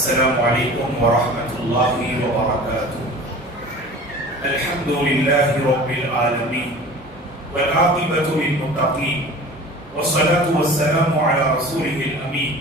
السلام علیکم ورحمۃ اللہ وبرکاتہ. الحمد للہ رب العالمین والعاقبۃ للمتقین والصلاة والسلام علی رسولہ الامین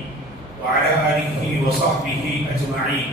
وعلی آلہ وصحبہ اجمعین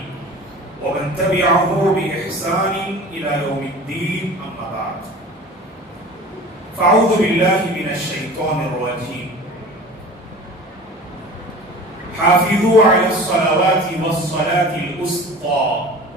ومن تبعہ بإحسان إلى يوم الدین. اما بعد فاعوذ باللہ من الشیطان الرجیم. حافظوا على الصلوات والصلاة الوسطى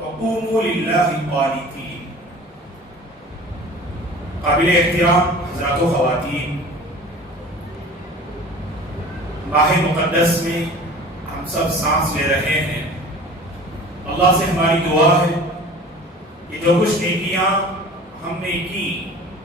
وقوموا لله قانتين. قابل احترام حضرات و خواتین، ماہ مقدس میں ہم سب سانس لے رہے ہیں. اللہ سے ہماری دعا ہے کہ جو کچھ نیکیاں ہم نے کی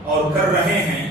اور کر رہے ہیں،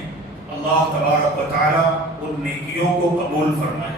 اللہ تبارک و تعالی ان نیکیوں کو قبول فرمائے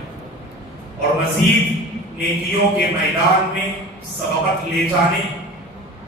اور مزید نیکیوں کے میدان میں سبقت لے جانے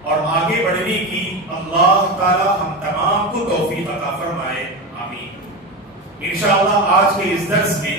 اور آگے بڑھنے کی اللہ تعالی ہم تمام کو توفیق عطا فرمائے. آمین. انشاءاللہ آج کے اس درس میں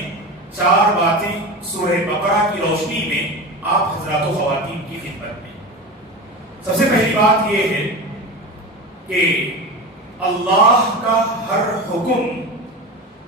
4 باتیں سورہ بقرہ کی روشنی میں آپ حضرات و خواتین کی خدمت میں. سب سے پہلی بات یہ ہے کہ اللہ کا ہر حکم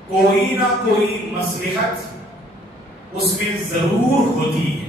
کوئی نہ کوئی مصلحت اس میں ضرور ہوتی ہے.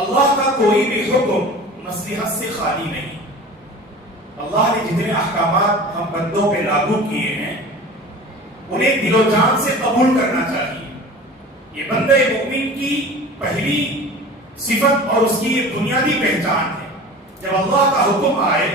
اللہ کا کوئی بھی حکم مصلحت سے خالی نہیں. اللہ نے جتنے احکامات ہم بندوں پہ لاگو کیے ہیں انہیں دل و جان سے قبول کرنا چاہیے. یہ بندہ مومن کی پہلی صفت اور اس کی یہ بنیادی پہچان ہے. جب اللہ کا حکم آئے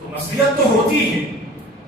تو مصلحت تو ہوتی ہے،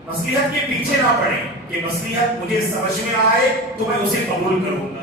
مصلحت کے پیچھے نہ پڑے کہ مصلحت مجھے سمجھ میں آئے تو میں اسے قبول کروں گا،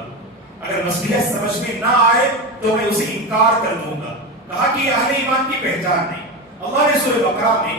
اگر مصلحت سمجھ میں نہ آئے تو میں اسے انکار کر دوں گا. کہا کہ یہ اہل ایمان کی پہچان نہیں. اللہ نے سورہ بقرہ میں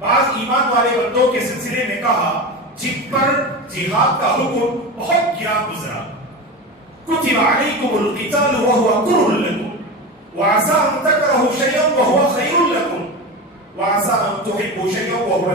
بعض ایمان والے بندوں کے سلسلے میں کہا جن پر جہاد کا حکم بہت گرا گزرا. کتب علیکم القتال وهو کرہ لکم وعسى ان تکرہوا شیئا وهو خیر لکم وعسى ان تحبوا شیئا وهو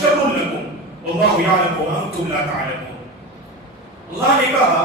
شر لکم واللہ یعلم وانتم لا تعلمون. اللہ نے کہا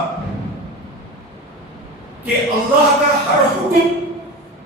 کہ اللہ کا ہر حکم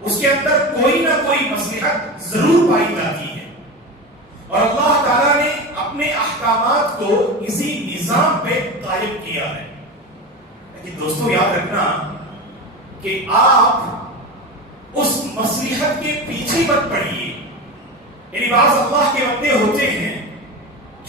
اس کے اندر کوئی نہ کوئی مصلحت ضرور پائی جاتی ہے اور اللہ تعالیٰ نے اپنے احکامات کو اسی نظام پہ قائم کیا ہے. لیکن دوستو یاد رکھنا کہ آپ اس مصلحت کے پیچھے مت پڑیے. یعنی بعض اللہ کے بندے ہوتے ہیں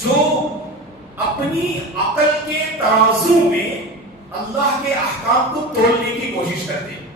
جو اپنی عقل کے ترازو میں اللہ کے احکام کو تولنے کی کوشش کرتے ہیں.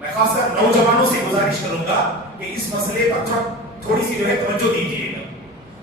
میں خاص کر نوجوانوں سے گزارش کروں گا کہ اس مسئلے پر تھوڑی سی توجہ دیجیے گا.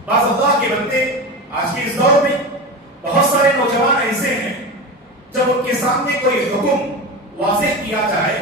بعض اللہ کے بندے آج کے اس دور میں بہت سارے نوجوان ایسے ہیں جب ان کے سامنے کوئی حکم واضح کیا جائے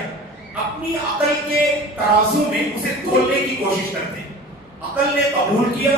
اپنی عقل کے ترازو میں اسے تولنے کی کوشش کرتے ہیں. عقل نے قبول کیا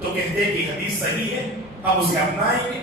تو کہتے ہیں کہ حدیث صحیح ہے، ہم اسے اپنائیں گے.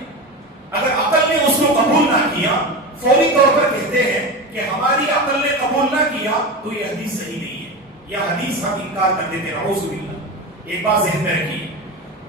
اگر عقل نے اس کو قبول نہ کیا فوری طور پر کہتے ہیں کہ ہماری عقل نے قبول نہ کیا تو یہ حدیث صحیح نہیں ہے، یا حدیث ہم انکار کر دیتے ہیں. نعوذ باللہ. ایک بات ذہن میں رکھیے،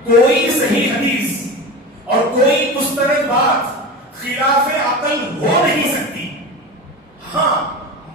کوئی صحیح حدیث اور کوئی مستند بات خلاف عقل ہو نہیں سکتی. ہاں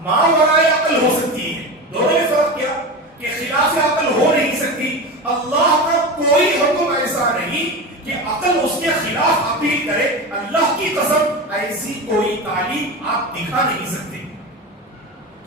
ما ورائے عقل ہو سکتی ہے. دونوں میں فرق کیا کہ خلاف عقل ہو نہیں سکتی. اللہ کا کوئی حکم ایسا نہیں کہ عقل اس کے خلاف اپیل کرے. اللہ کی قسم ایسی کوئی تعلیم آپ دکھا نہیں سکتے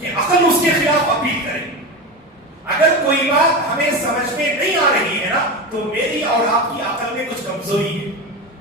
کہ عقل اس کے خلاف اپیل کرے. اگر کوئی بات ہمیں سمجھ میں نہیں آ رہی ہے نا تو میری اور آپ کی عقل میں کچھ کمزوری ہے،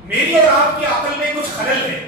میری اور آپ کی عقل میں کچھ خلل ہے.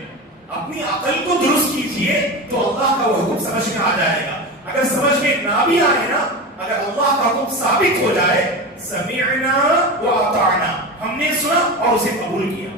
اپنی عقل کو درست کیجئے تو اللہ کا وہ حکم سمجھ میں آ جائے گا. اگر سمجھ میں نہ بھی آئے نا، اگر اللہ کا حکم ثابت ہو جائے سمعنا واطعنا، ہم نے سنا اور اسے قبول کیا.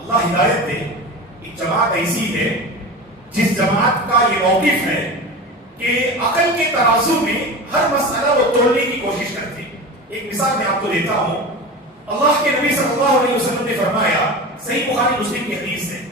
اللہ ہدایت دے. ایک جماعت ایسی ہے جس جماعت کا یہ موقف ہے کہ عقل کے ترازو میں ہر مسئلہ وہ تولنے کی کوشش کرتے. ایک مثال میں آپ کو دیتا ہوں. اللہ کے نبی صلی اللہ علیہ وسلم نے فرمایا، صحیح بخاری مسلم کی حدیث ہے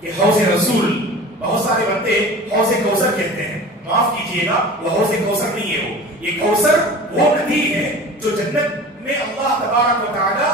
کہ حوض رسول، بہت سارے بندے حوض کوثر کہتے ہیں، معاف کیجئے گا وہ حوض کوثر نہیں ہے. یہ کوثر وہ ندی ہے جو جنت میں اللہ تبارک و تعالی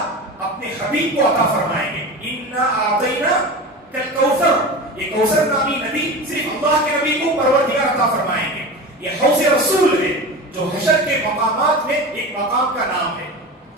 اپنے حبیب کو عطا فرمائیں گے. انا اعطینا کل کوثر، یہ کوثر نامی ندی صرف اللہ کے نبی کو پروردگار عطا فرمائیں گے. یہ حوض رسول ہے جو حشر کے مقامات میں ایک مقام کا نام ہے،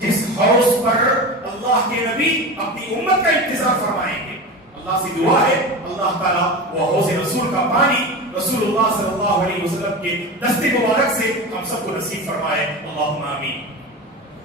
جس حوض پر اللہ کے نبی اپنی امت کا انتظار فرمائیں گے۔ اللہ سے دعا ہے اللہ تعالیٰ وہ حوض رسول کا پانی رسول اللہ صلی اللہ علیہ وسلم کے دست مبارک سے ہم سب کو نصیب فرمائے، اللہم آمین۔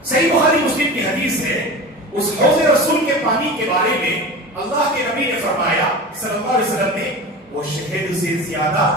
صحیح بخاری مسلم کی حدیث ہے، اس حوض رسول کے پانی کے بارے میں اللہ کے نبی نے فرمایا صلی اللہ علیہ وسلم نے، وہ شہد سے زیادہ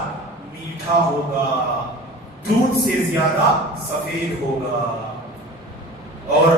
میٹھا ہوگا، دودھ سے زیادہ سفید ہوگا، اور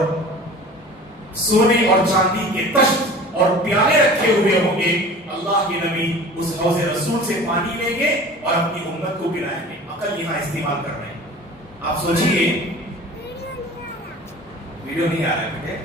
سونے اور چاندی کے تشت اور پیالے رکھے ہوئے ہوں گے۔ اللہ کے نبی اس حوض رسول سے پانی لیں گے اور اپنی امت کو پلائیں گے۔ عقل یہاں استعمال کر رہے ہیں، آپ سوچئے، ویڈیو نہیں آ رہا ہے،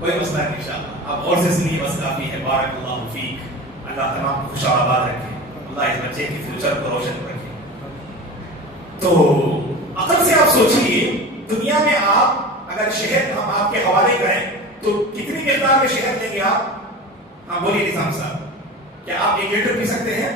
کوئی مسئلہ نہیں، انشاءاللہ آپ غور سے سنیے، بس کافی ہے۔ بارک اللہ فیک، اللہ تمام کو خوش آباد رکھے، اللہ اس بچے کے فیوچر کو روشن رکھے۔ تو عقل سے آپ سوچئے، دنیا میں آپ اگر شہد ہم آپ کے حوالے کریں تو کتنی مقدار میں شہد لیں گے آپ؟ ہاں بولیے نظام صاحب، کیا آپ 1 لیٹر پی سکتے ہیں؟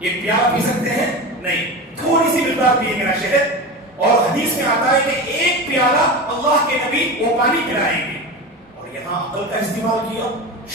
1 پیالہ پی سکتے ہیں؟ نہیں، تھوڑی سی مقدار پیئیں گے نا شہد، اور حدیث میں آتا ہے کہ 1 پیالہ اللہ کے نبی وہ پانی پلائیں گے، اور یہاں عقل کا استعمال کیا،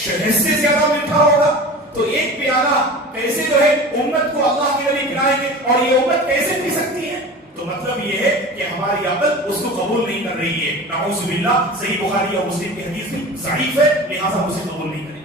شہد سے زیادہ میٹھا ہوگا تو 1 پیالہ کیسے جو ہے امت کو اللہ کے نبی پلائیں گے، اور یہ امت کیسے پی سکتی ہے؟ تو مطلب یہ ہے کہ ہماری عقل اس کو قبول نہیں کر رہی ہے، نعوذ باللہ۔ صحیح بخاری اور مسلم کی حدیث بھی ضعیف ہے، لہذا اسے قبول نہیں کریں۔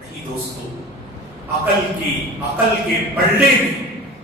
نہیں دوستو، عقل کے پلڑے میں،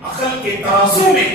عقل کے ترازو میں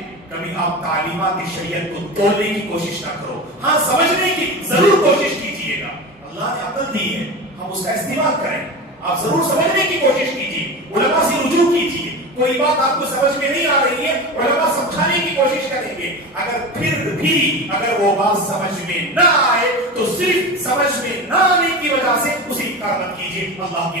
کبھی آپ تعلیمات شریعت کو تولنے کی کوشش نہ کرو، ہاں سمجھنے کی ضرور کوشش کیجئے گا۔ اللہ نے عقل دی ہے، ہم اس کا استعمال کریں، آپ ضرور سمجھنے کی کوشش کیجئے، علماء سے رجوع کیجئے، کوئی بات آپ کو سمجھ میں نہیں آ رہی ہے، علماء سمجھانے کی کوشش کریں گے، اگر پھر بھی اگر وہ بات سمجھ میں نہ آئے تو صرف سمجھ میں نہ آنے کی وجہ سے اسے انکار مت کیجئے اللہ کی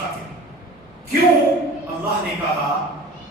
خاطر۔ کیوں؟ اللہ نے کہا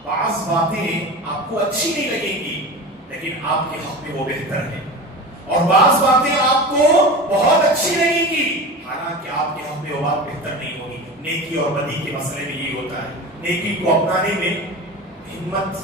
بعض باتیں آپ کو اچھی نہیں لگیں گی لیکن آپ کے حق میں وہ بہتر ہے، اور بعض باتیں آپ کو بہت اچھی لگیں گی حالانکہ آپ کے حق میں وہ بات بہتر نہیں ہوگی۔ نیکی اور بدی کے مسئلے میں یہی ہوتا ہے، نیکی کو اپنانے میں ہمت،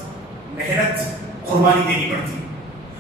محنت، قربانی دینی پڑتی،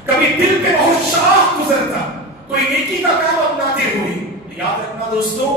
کبھی دل پہ بہت شاخ گزرتا، کوئی نیکی کا کام اپناتے ہوئے، یاد رکھنا دوستو،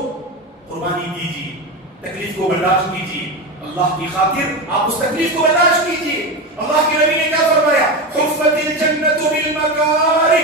قربانی دیجیے، تکلیف کو برداشت کیجیے، اللہ کی خاطر آپ اس تکلیف کو برداشت کیجیے۔ اللہ کے نبی نے کیا فرمایا؟ حفت الجنت بالمکارہ،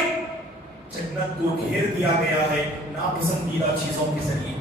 جنت کو گھیر دیا گیا ہے ناپسندیدہ چیزوں کے ذریعے۔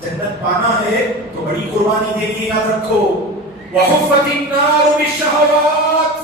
جنت پانا ہے تو بڑی قربانی دینی، یاد رکھو۔ وحفت النار بالشہوات،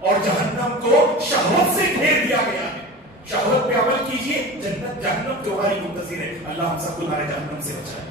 اور جہنم کو شہوت سے گھیر دیا گیا ہے۔ شہوت پہ عمل کیجئے، جنت جہنم تمہاری منتظر ہے، اللہ ہم سب کو نارے جہنم سے بچائے۔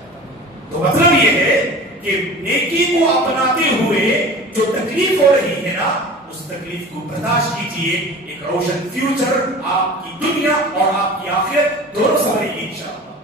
تو مطلب یہ ہے کہ نیکی کو اپناتے ہوئے جو تکلیف ہو رہی ہے نا، اس تکلیف کو برداشت کیجئے، ایک روشن فیوچر آپ کی دنیا اور آپ کی آخرت دونوں سنورے گی انشاءاللہ۔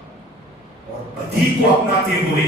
اور بدی کو اپناتے ہوئے،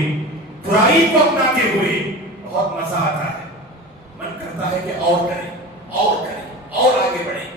برائی کو اپناتے ہوئے بہت مزہ آتا ہے، من کرتا ہے کہ اور کریں اور کریں اور آگے بڑھیں۔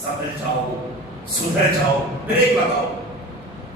سمجھ جاؤ، سدھر جاؤ، بریک لگاؤ،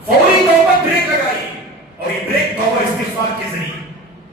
فوری طور پر بریک لگائیے، اور یہ بریک توبہ استغفار کے ذریعے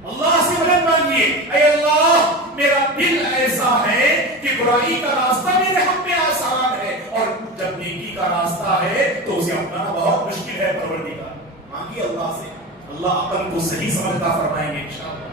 اللہ سے مدد مانگیے۔ اے اللہ، میرا دل ایسا ہے کہ برائی کا راستہ میرے حق میں آسان ہے، اور جب نیکی کا راستہ ہے تو اسے اپنانا بہت مشکل ہے۔ پروردگار مانگیے اللہ سے، اللہ عقل کو صحیح سمجھتا فرمائیں گے انشاءاللہ۔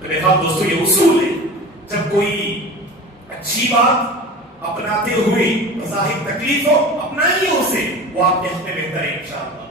تو بہرحال دوستو، یہ اصول ہے، جب کوئی اچھی بات اپناتے ہوئے بظاہر تکلیف ہو، اپنائیے اسے، وہ آپ کے حق میں بہتر ہے انشاءاللہ۔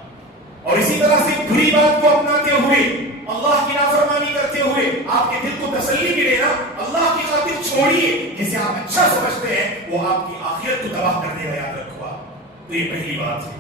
اور اسی طرح سے بری بات کو اپناتے ہوئے، اللہ کی نافرمانی کرتے ہوئے آپ کے دل کو تسلی ملے نا، اللہ کی خاطر چھوڑیے، جسے آپ اچھا سمجھتے ہیں وہ آپ کی آخرت کو تباہ کر دے گا، یاد رکھو آپ۔ تو یہ پہلی بات ہے۔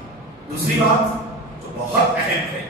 دوسری بات جو بہت اہم ہے،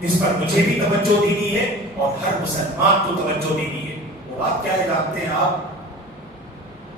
جس پر مجھے بھی توجہ دینی ہے اور ہر مسلمان کو توجہ دینی ہے، وہ بات کیا ہے جانتے ہیں آپ؟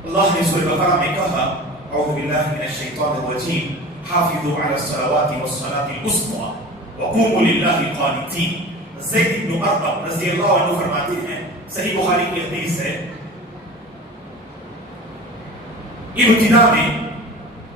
اللہ نے سورہ بقرہ میں کہا، اعوذ باللہ من الشیطان الرجیم، حافظوا علی الصلوات والصلاة الوسطى وقوموا للہ قانتین۔ زید بن ارقم رضی اللہ عنہ فرماتے ہیں، صحیح بخاری کی حدیث ہے، ابتدا میں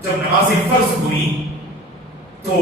جب نماز فرض ہوئی تو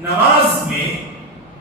نماز میں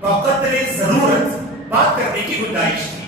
بقدر ضرورت بات کرنے کی گنجائش تھی۔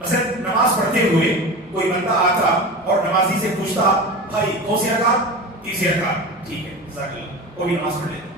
مثلا نماز پڑھتے ہوئے کوئی بندہ آتا اور نماز نمازی سے پوچھتا بھائی کون سی رکعت؟ تیسری رکعت، ٹھیک ہے جزاک اللہ، وہ بھی نماز پڑھ لیتا.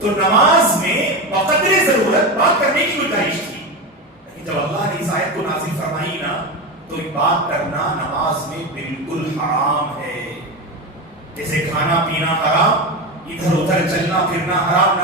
تو نماز میں بقدر ضرورت بات کرنے کی گنجائش تھی، لیکن جب اللہ نے اس آیت کو نازل فرمائی نا تو بات کرنا نماز میں بالکل حرام ہے. جیسے کھانا پینا حرام، ادھر ادھر چلنا پھرنا حرام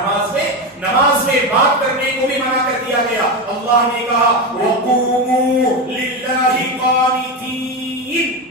نماز میں بات کرنے کو بھی منع کر دیا گیا. اللہ نے کہا وَقُومُوا لِلَّهِ قَانِتِينَ،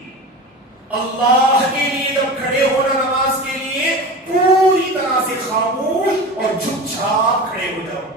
اللہ کے لیے جب کھڑے ہونا نماز کے لیے پوری طرح سے خاموش اور جھک جھاک کھڑے ہو جاؤ،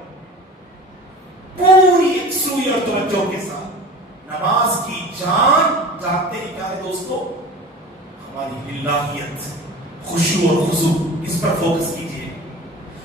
پوری یکسوئی اور توجہ کے ساتھ. نماز کی جان جانتے ہیں کیا ہے دوستو؟ ہماری الہیت، خشوع اور خضوع، اس پر فوکس کیجئے.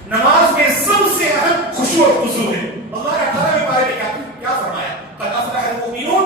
نماز میں سب سے اہم خشوع اور خضوع ہے. اللہ نے 18ویں پارے میں کیا فرمایا؟ قد افلح المؤمنون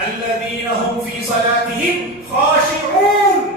الذین هم فی صلاتهم خاشعون.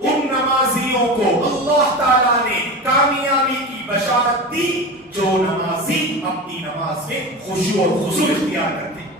ان نمازیوں کو اللہ تعالیٰ نے کامیابی کی بشارت دی جو نمازی اپنی نماز میں خشوع اور خضوع اختیار کرتے ہیں.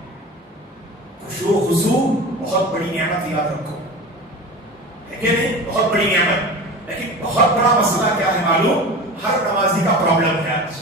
خشوع و خضوع بہت بڑی نعمت، یاد رکھو، ہے کہ نہیں؟ بہت بڑی نعمت. لیکن بہت بڑا مسئلہ کیا ہے معلوم؟ ہر نمازی کا پرابلم ہے آج.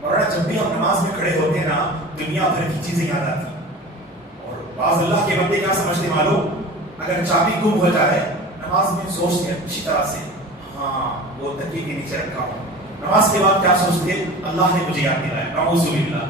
مولانا جب بھی ہم نماز میں کھڑے ہوتے ہیں نا دنیا بھر کی چیزیں یاد آتی ہیں. اور بعض اللہ کے بندے کیا سمجھتے معلوم؟ اگر چابی گم ہو جائے نماز میں سوچتے ہیں اچھی طرح سے، ہاں وہ تکیے کے نیچے رکھا ہوں. نماز کے بعد کیا سوچتے ہیں؟ اللہ نے مجھے یاد دلایا. نعوذ باللہ.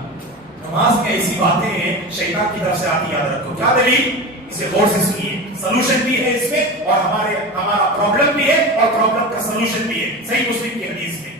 نماز میں ایسی باتیں ہیں شیطان کی طرف سے آتی، یاد رکھو. کیا دلیل؟ اسے غور سے سنیے. سلوشن بھی ہے اس میں، اور ہمارا پرابلم بھی ہے اور پرابلم کا سلوشن بھی ہے. صحیح مسلم کی حدیث میں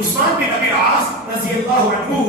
عثمان بن ابی العاص رضی اللہ عنہ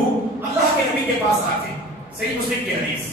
اللہ کے نبی کے پاس آتے ہیں. صحیح مسلم کی حدیث،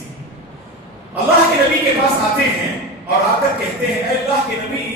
اللہ کے نبی کے پاس آتے ہیں اور آ کر کہتے ہیں اے اللہ کے نبی،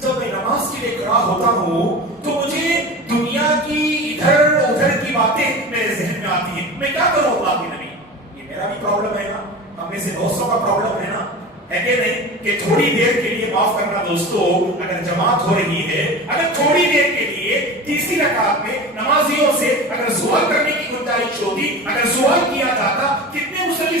جب میں نماز کے لیے کھڑا ہوتا ہوں تو مجھے دنیا کی ادھر ادھر کی باتیں میرے ذہن میں آتی ہیں، میں کیا کروں اللہ کے نبی؟ یہ میرا بھی پرابلم ہے نا، ہم میں سے دوستوں کا پرابلم ہے نا، ہے کہ نہیں؟ کہ تھوڑی دیر کے لیے معاف کرنا دوستو، اگر جماعت ہو رہی ہے، اگر تھوڑی دیر کے لیے تیسری رکعت میں نمازیوں سے اگر سوال کرنے کی گنجائش ہوتی، اگر سوال کیا جاتا، کتنے مصلی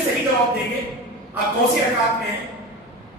صحیح جواب دیں گے؟ آپ کون سی رکعت میں ہیں؟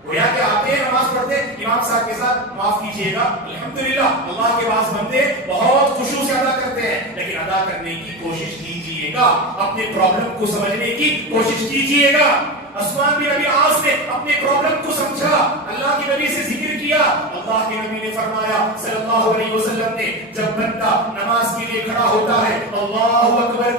گویا کہ آتے ہیں نماز پڑھتے امام صاحب کے ساتھ معاف کیجئے گا، الحمدللہ اللہ کے پاس بندے بہت خشوع سے ادا کرتے ہیں، لیکن ادا کرنے کی کوشش کیجئے گا، اپنے پرابلم کو سمجھنے کی کوشش کیجئے گا. عثمان بن ابی العاص نے اپنے پرابلم کو سمجھا، اللہ کے نبی سے ذکر کیا. اللہ کے نبی نے فرمایا صلی اللہ علیہ وسلم نے، جب بندہ نماز کے لیے کھڑا ہوتا ہے اللہ اکبر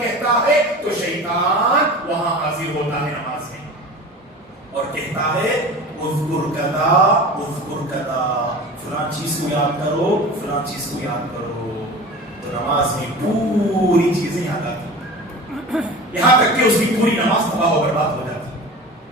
کہتا ہے تو شیطان وہاں حاضر ہوتا ہے نماز میں اور کہتا ہے اذکر کذا اذکر کذا، فلاں چیز کو یاد کرو، فلاں چیز کو یاد کرو. تو نماز میں پوری چیزیں یاد آتی، یہاں تک کہ اس کی پوری نماز تباہ و برباد ہو جاتی.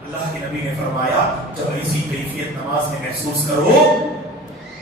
اللہ کے نبی نے فرمایا جب ایسی کیفیت نماز میں محسوس کرو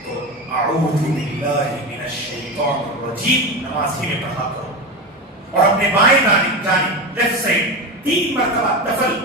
تو اعوذ باللہ من الشیطان الرجیم نماز ہی میں پڑھا کرو، اور اپنے بائیں جانب لیفٹ سائڈ 3 مرتبہ نفل،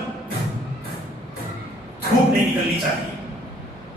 دھوپ نہیں نکلنی چاہیے،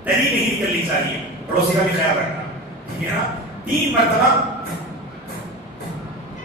ندی نہیں نکلنی چاہیے، پڑوسی کا بھی خیال رکھنا، ٹھیک ہے نا؟ 3 مرتبہ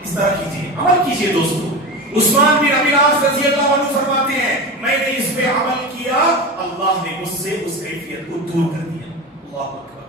اس طرح کیجیے، عمل کیجیے دوستو. عثمان بن ابی العاص رضی اللہ عنہ فرماتے ہیں میں نے اس پہ عمل کیا، اللہ نے مجھ سے اس کیفیت کو دور کر دیا. اللہ اکبر.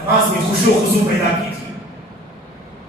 نماز میں خشوع و خضوع پیدا کی تھی.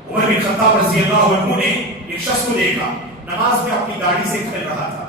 عمر بن خطاب رضی اللہ عنہ نے ایک شخص کو دیکھا نماز میں اپنی داڑھی سے کھیل رہا تھا،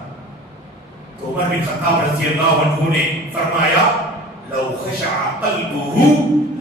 تو عمر بن خطاب رضی اللہ عنہ نے فرمایا لو خشع قلبه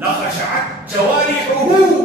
لخشعت جوارحه.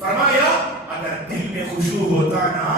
فرمایا اگر دل میں خشوع ہوتا نا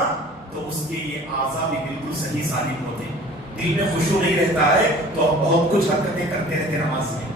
تو اس کے یہ اعضاء بھی بالکل صحیح سالم ہوتے. دل میں خشوع نہیں رہتا ہے تو ہم بہت کچھ حرکتیں کرتے رہتے نماز میں،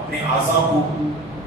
اپنے اعضاء کو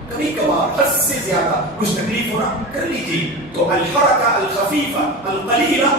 کبھی کبھار حد سے زیادہ کچھ تکلیف ہونا کر لیجیے. تو الحرکہ الخفیفہ القلیلہ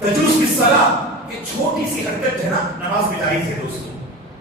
تجوز بالصلاۃ، کہ چھوٹی سی حرکت ہے نا نماز میں جائز ہے دوستو.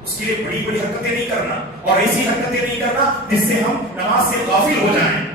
اس کے لیے بڑی بڑی حرکتیں نہیں کرنا اور ایسی حرکتیں نہیں کرنا جس سے ہم نماز سے غافل ہو جائیں.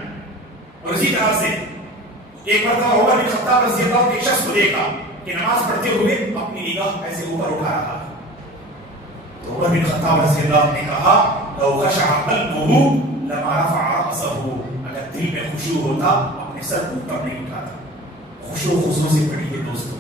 اور اسی طرح سے ایک مرتبہ عمر بن خطاب رضی اللہ عنہ ایک شخص کو دیکھا کہ نماز پڑھتے ہوئے اپنی نگاہ ایسے اوپر اٹھا رہا ہے. تو عمر بن خطاب رضی اللہ عنہ نے کہا لو خشع قلبه لما رفع رأسه، اگر دل میں خشوع ہوتا اپنے سر اوپر نہیں اٹھاتا. خشوع و خضوع سے پڑھیے دوستو،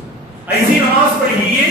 ایسی نماز پڑھیے.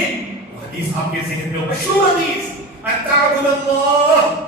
حدیث آپ کے ذہن میں مشہور حدیث ان تعبد اللہ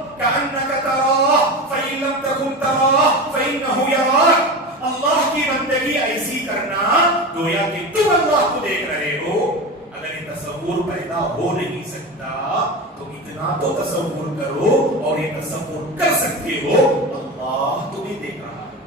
تصور کرو اور یہ تصور کر سکتے ہو اللہ تمہیں دیکھ رہا ہے.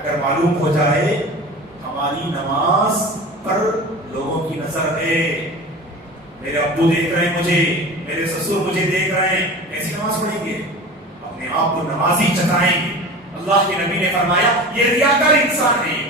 اگر معلوم ہو جائے ہماری نماز پر لوگوں کی نظر ہے، میرے ابو دیکھ رہے ہیں مجھے، میرے سسر مجھے دیکھ رہے ہیں، کیسی نماز پڑھیں گے؟ اپنے آپ کو نمازی چتائیں گے. اللہ کے نبی نے فرمایا یہ ریاکار انسان ہے.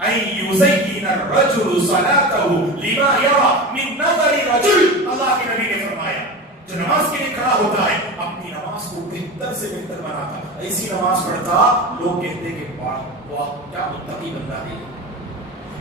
ان یزین الرجل صلاته لما یرى من نظر رجل، اللہ کے نبی نے فرمایا جو نماز کے لیے کھڑا ہوتا ہے اپنی نماز کو بہتر سے بہتر بناتا، ایسی نماز پڑھتا لوگ کہتے کہ واہ کیا متقی بندہ ہے.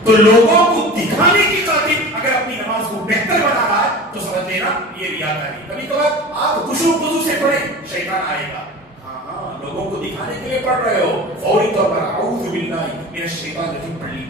تو لوگوں کو دکھانے کی خاطر اگر اپنی نماز کو بہتر بنا رہا ہے تو سمجھ لینا یہ ریاکاری. کبھی کبھار آپ خشوع خضوع سے پڑھیں، شیطان آئے گا. ہاں لوگوں کو دکھانے کے لیے پڑھ رہے ہو، فوری طور پر اعوذ باللہ من الشیطان الرجیم پڑھ لی.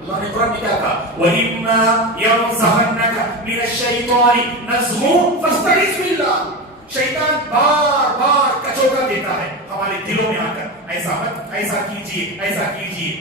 اللہ نے قرآن میں کیا کہا؟ وَإِمَّا يَنزَغَنَّكَ مِنَ الشَّيْطَانِ نَزْغٌ فَاسْتَعِذْ بِاللَّهِ. شیطان بار بار کچوکا دیتا ہے ہمارے دلوں میں آ کر، ایسا مت، ایسا کیجیے، ایسا کیجیے.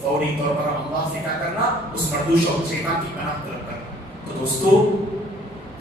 فوری طور پر اللہ سے کیا کرنا؟ اس مردوش اور شیطان کی پناہ طلب کرنا. تو دوستو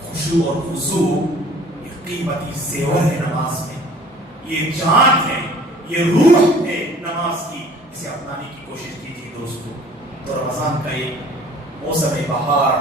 خشوع اور خضوع یہ قیمتی زیور ہے نماز میں، یہ جان ہے، یہ روح ہے نماز کی. اسے اپنانے کی کوشش کیجیے دوستو. تو رمضان کا ایک موسم بہار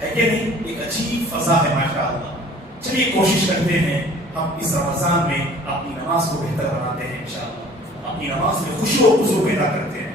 ہے کہ نہیں، ایک عجیب فضا ہے ماشاءاللہ. چلیے کوشش کرتے ہیں ہم اس رمضان میں اپنی نماز کو بہتر بناتے ہیں انشاءاللہ، اپنی نماز میں خشوع و خضوع پیدا کرتے ہیں.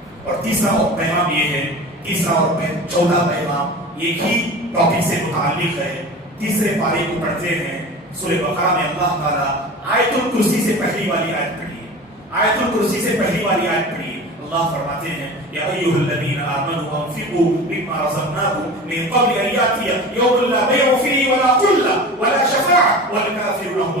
اور تیسرا پیغام یہ ہے، تیسرا اور 14 پیغام ایک ہی ٹاپک سے متعلق ہے. تیسرے پارے کو پڑھتے ہیں. سورہ بقرہ میں اللہ تعالیٰ آیت الکرسی سے پہلی والی آیت پڑھی ہے. آیت الکرسی سے پہلی والی آیت پڑھی ہے. اللہ فرماتے ہیں یا ایھا الذین آمنوا انفقوا مما رزقناکم من قبل ان یأتی یوم لا بیع فیہ ولا خلة ولا شفاعة والکافرون هم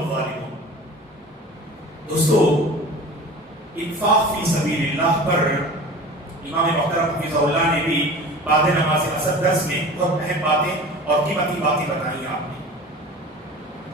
الظالمون. دوستو انفاق فی سبیل اللہ پر امام محترم حفظہ اللہ نے بھی بعد نماز عصر درس میں بہت اہم باتیں اور قیمتی باتیں بتائی. آپ نے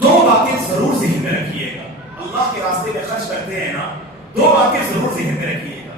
2 باتیں ضرور ذہن میں رکھیے گا. اللہ کے راستے میں خرچ کرتے ہیں نا، 2 باتیں ضرور ذہن میں رکھیے گا.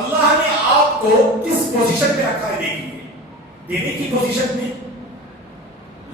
اللہ نے آپ کو کس پوزیشن میں رکھا ہے دیکھیے، دینے کی پوزیشن میں،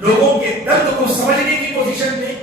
لوگوں کے درد کو سمجھنے کی پوزیشن میں،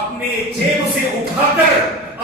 اپنے جیب سے اٹھا کر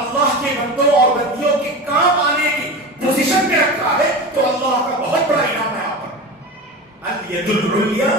اللہ کے بندوں اور بندیوں کے کام آنے کی پوزیشن میں رکھا ہے. تو اللہ کا بہت بڑا انعام ہے آپ پر. الید العلیٰ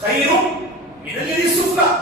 خیر من الید السفلیٰ.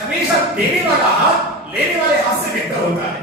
ہمیشہ دینے والا ہاتھ لینے والے ہاتھ سے بہتر ہوتا ہے.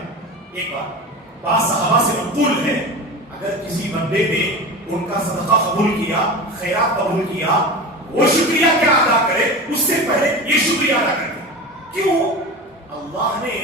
ایک بات صحابہ سے منقول ہے، اگر کسی بندے نے ان کا صدقہ قبول کیا، خیرات قبول کیا، وہ شکریہ کیا ادا کرے اس سے پہلے یہ شکریہ ادا کرے. کیوں؟ اللہ نے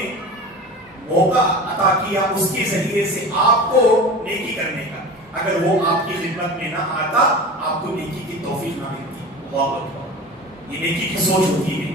موقع عطا کیا اس کے ذریعے سے آپ کو نیکی کرنے کا. اگر وہ آپ کی خدمت میں نہ آتا آپ کو نیکی کی توفیق نہ ملتی. اللہ اکبر. یہ نیکی کی سوچ ہوتی ہے،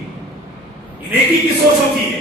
یہ نیکی کی سوچ ہوتی ہے.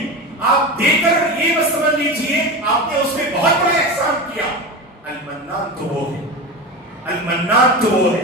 آپ دے کر یہ بس سمجھ لیجیے آپ نے اس میں بہت بڑا احسان کیا. المنان تو وہ ہے، المنان تو وہ ہے،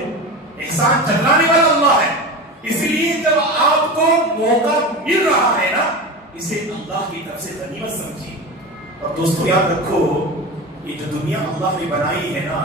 احسان جتلانے والا اللہ ہے. اس لیے جب آپ کو موقع مل رہا ہے نا، اسے اللہ کی طرف سے غنیمت سمجھیے. اور دوستو یاد رکھو یہ جو دنیا اللہ نے بنائی ہے نا،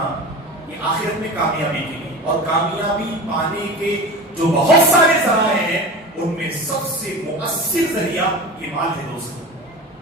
یہ آخرت میں کامیابی کے لیے، اور کامیابی پانے کے جو بہت سارے ذرائع ہیں ان میں سب سے مؤثر ذریعہ یہ مال ہے دوستو.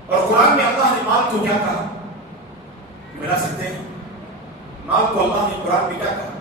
اور قرآن میں اللہ نے مال کو کیا کہا بتا سکتے ہیں؟ مال کو اللہ نے قرآن میں کیا کہا؟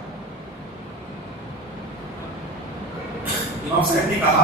امام صاحب نے کہا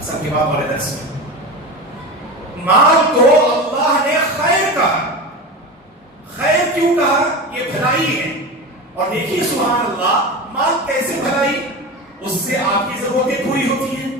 اصل کے بعد والے درس میں، مال کو اللہ نے خیر کہا. خیر کیوں کہا؟ یہ بھلائی ہے. اور دیکھیے سبحان اللہ، مال کیسے بھلائی؟ اس سے آپ کی ضرورتیں پوری ہوتی ہیں،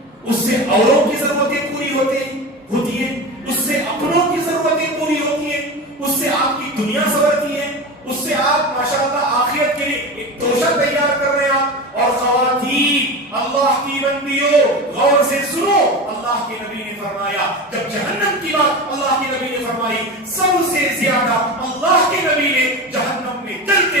اس سے اوروں کی ضرورتیں پوری ہوتی ہیں، اس سے اپنوں کی ضرورتیں پوری ہوتی ہیں، اس سے آپ کی دنیا سنورتی ہے، اس سے آپ ماشاءاللہ آخرت کے لیے ایک توشہ تیار کر رہے ہیں. اور خواتین اللہ کی بندیوں غور سے سنو، اللہ کے نبی نے فرمایا جب جہنم کی بات اللہ کے نبی نے فرمائی، سب سے زیادہ اللہ کے نبی نے جہنم میں جلتے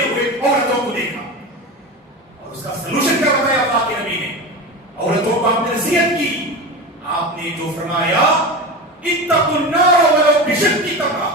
ہوئے عورتوں کو دیکھا. اور اس کا سلوشن کیا بتایا اللہ کے نبی نے؟ عورتوں کو آپ نے نصیحت کی. آپ نے جو فرمایا اتقوا النار ولو بشق تمرہ،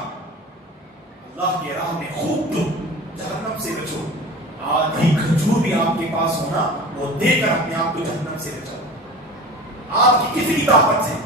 اللہ کی راہ میں خوب دو، جہنم سے بچو. آدھی کھجور بھی آپ کے پاس ہونا وہ دے کر اپنے آپ کو جہنم سے بچاؤ. آپ کی کتنی طاقت ہے،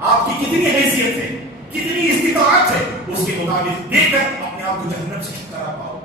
آپ کی کتنی حیثیت ہے، کتنی استطاعت ہے، اس کے مطابق دے کر اپنے آپ کو جہنم سے چھٹکارا پاؤ۔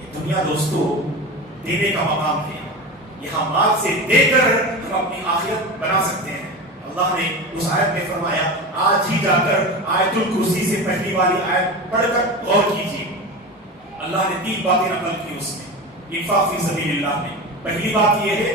یہ دنیا دوستو دینے کا مقام ہے، یہاں مال سے دے کر ہم اپنی آخرت بنا سکتے ہیں۔ اللہ نے اس آیت میں فرمایا، آج ہی جا کر آیت الکرسی سے پہلی والی آیت پڑھ کر غور کیجیے۔ اللہ نے 3 باتیں نقل کی اس میں انفاق فی سبیل اللہ میں۔ پہلی بات یہ ہے،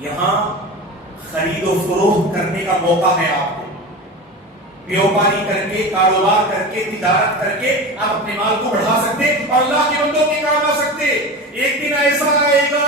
یہاں خرید و فروخت کرنے کا موقع ہے آپ کو، بیوپاری کر کے، کاروبار کر کے، تجارت کر کے آپ اپنے مال کو بڑھا سکتے اور اللہ کے بندوں کے کام آ سکتے۔ ایک دن ایسا آئے گا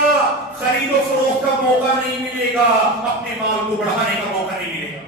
خرید و فروخت کا موقع نہیں ملے گا، اپنے مال کو بڑھانے کا موقع نہیں ملے گا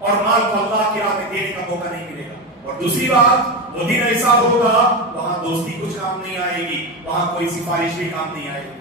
اور مال کو اللہ کی راہ میں دینے کا موقع نہیں ملے گا۔ اور دوسری بات، وہ دن ایسا ہوگا وہاں دوستی کچھ کام نہیں آئے گی، وہاں کوئی سفارش بھی کام نہیں آئے گی۔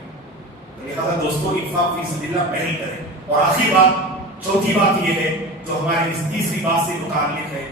لہذا دوستو انفاق فی سبیل اللہ پہل کریں۔ اور آخری بات، چوتھی بات یہ ہے جو ہمارے اس تیسری بات سے متعلق ہے،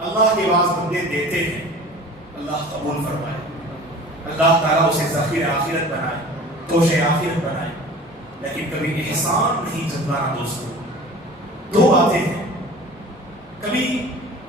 اللہ کے بعض بندے دیتے ہیں، اللہ قبول فرمائے، اللہ تعالیٰ اسے ذخیر آخرت بنائے، توش آخرت بنائے، لیکن کبھی احسان نہیں جتلانا دوستو۔ 2 باتیں ہیں، کبھی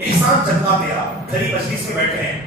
احسان جتلاتے آپ گھری مجلس میں بیٹھے ہیں،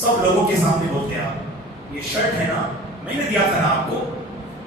سب لوگوں کے سامنے بولتے ہیں آپ، یہ شرٹ ہے نا میں نے دیا تھا نا آپ کو،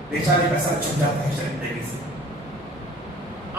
بیچارے پیسہ چھپ جاتا ہے شرمندگی سے۔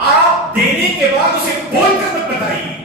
آپ دینے کے بعد اسے بول کر مت بتائیے۔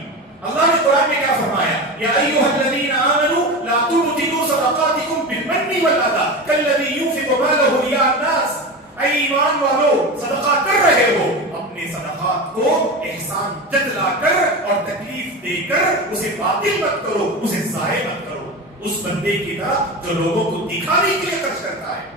اللہ نے قرآن میں کیا فرمایا، یا ایھا الذین آمنوا لا تبطلوا صدقاتکم بالمن والأذى کالذی ينفق مالہ رئاء الناس۔ اے ایمان والو، صدقہ کر رہے ہو، اپنے صدقات کو احسان جتلا کر اور تکلیف دے کر اسے باطل مت کرو، اسے ضائع مت کرو، اس بندے کی طرح جو لوگوں کو دکھانے کے لیے خرچ کرتا ہے۔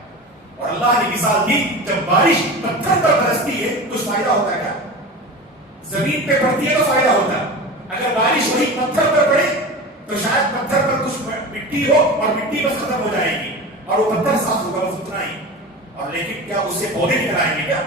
اور اللہ نے مثال دی، جب بارش پتھر پر برستی ہے کچھ فائدہ ہوتا ہے کیا؟ زمین پہ پڑتی ہے تو فائدہ ہوتا ہے۔ اگر بارش وہی پتھر پر پڑے تو شاید پتھر پر کچھ مٹی ہو اور مٹی بس ختم ہو جائے گی اور وہ پتھر صاف ہوگا، بس اتنا ہی۔ اور لیکن کیا اس سے پودے نکل آئیں گے؟ کیا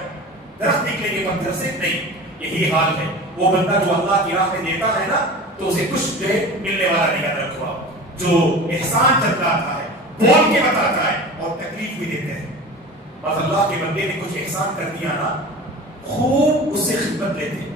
درخت نکلیں گے پتھر سے؟ نہیں۔ یہی حال ہے، وہ بندہ جو اللہ کی راہ میں دیتا ہے نا تو اسے کچھ جو ہے ملنے والا نہیں، یاد رکھو آپ۔ جو احسان جتلاتا ہے، بول کے بتاتا ہے اور تکلیف بھی دیتے ہیں، بس اللہ کے بندے نے کچھ احسان کر دیا نا، خوب اس سے خدمت لیتے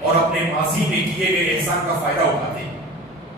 اور اپنے ماضی میں کیے گئے احسان کا فائدہ اٹھاتے۔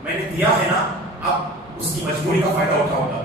میں نے دیا ہے نا، اب اس کی مجبوری کا فائدہ اٹھاؤں گا،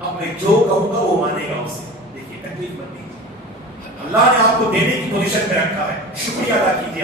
اب میں جو کہوں گا وہ مانے گا اسے۔ دیکھیے تکلیف مت دیجیے، اللہ نے آپ کو دینے کی پوزیشن میں رکھا ہے، شکریہ ادا کیجیے،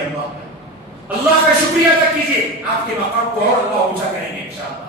اللہ کا شکریہ ادا کیجیے، آپ کے مقام کو اور اللہ اونچا کریں گے انشاءاللہ۔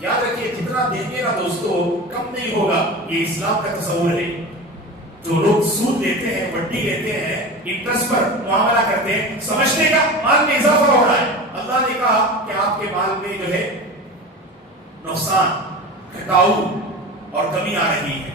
یاد رکھیے جتنا دیں گے نا دوستو کم نہیں ہوگا، یہ اسلام کا تصور ہے۔ جو لوگ سود لیتے ہیں، وڈی لیتے ہیں، انٹرسٹ پر معاملہ کرتے ہیں، سمجھتے کا مال میں اضافہ ہو رہا ہے۔ اللہ نے کہا کہ آپ کے مال میں جو ہے نقصان، گھٹاؤ اور کمی آ رہی ہے،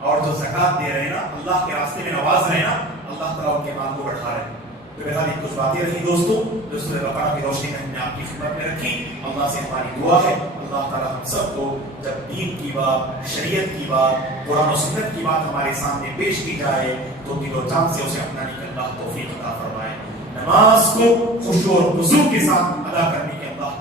اور جو زکات دے رہے ہیں نا، اللہ کے راستے میں نواز رہے ہیں نا، اللہ تعالیٰ ان کے مال کو بڑھا رہے ہیں۔ تو بہرحال کچھ باتیں رہی دوستو جو سورہ بقرہ کی روشنی میں ہم نے آپ کی خدمت میں رکھی۔ اللہ سے ہماری دعا ہے اللہ تعالیٰ ہم سب کو جب دین کی بات، شریعت کی بات، قرآن و سنت کی بات ہمارے سامنے پیش کی جائے تو دل و جان سے اسے اپنانے کی اللہ توفیق عطا فرمائے، نماز کو خشوع اور خضوع کے ساتھ ادا کرنے کی اللہ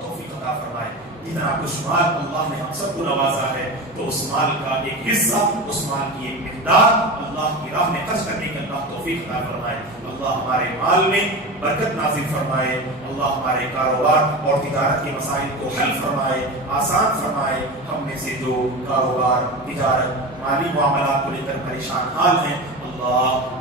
توفیق عطا فرمائے۔ جتنا کچھ مال اللہ نے ہم سب کو نوازا ہے تو اس مال کا ایک حصہ، اس مال کی ایک مقدار اللہ کی راہ میں خرچ کرنے کی اللہ توفیق عطا فرمائے۔ اللہ ہمارے مال میں برکت نازل فرمائے، اللہ ہمارے کاروبار اور تجارت کے مسائل کو حل فرمائے، آسان فرمائے۔ ہم میں سے جو کاروبار، تجارت، مالی معاملات کو لے کر پریشان حال ہیں، اللہ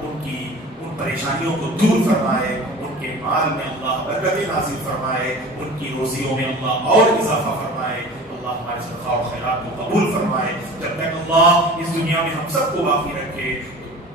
ان پریشانیوں کو دور فرمائے، ان کے مال میں اللہ برکت نازل فرمائے، ان کی روزیوں میں اللہ اور اضافہ فرمائے۔ اللہ ہمارے صدقہ اور خیرات کو قبول فرمائے۔ جب تک اللہ اس دنیا میں ہم سب کو باقی رکھے،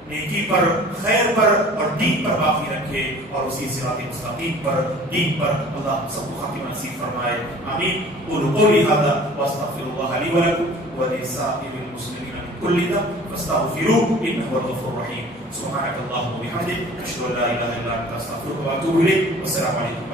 نیکی پر، خیر پر اور دین پر باقی رکھے، اور اسی صراط مستقیم پر، دین پر اللہ ہم سب کو خاتمہ نصیب فرمائے۔ آمین۔ قولوا قولی ھذا واستغفر اللہ لی ولکم ولسائر المسلمین من کل ذنب فاستغفروه انہ هو الغفور الرحیم۔ سبحانک اللہم وبحمدک، اشہد ان لا الہ الا انت، استغفرک واتوب الیک۔ والسلام علیکم۔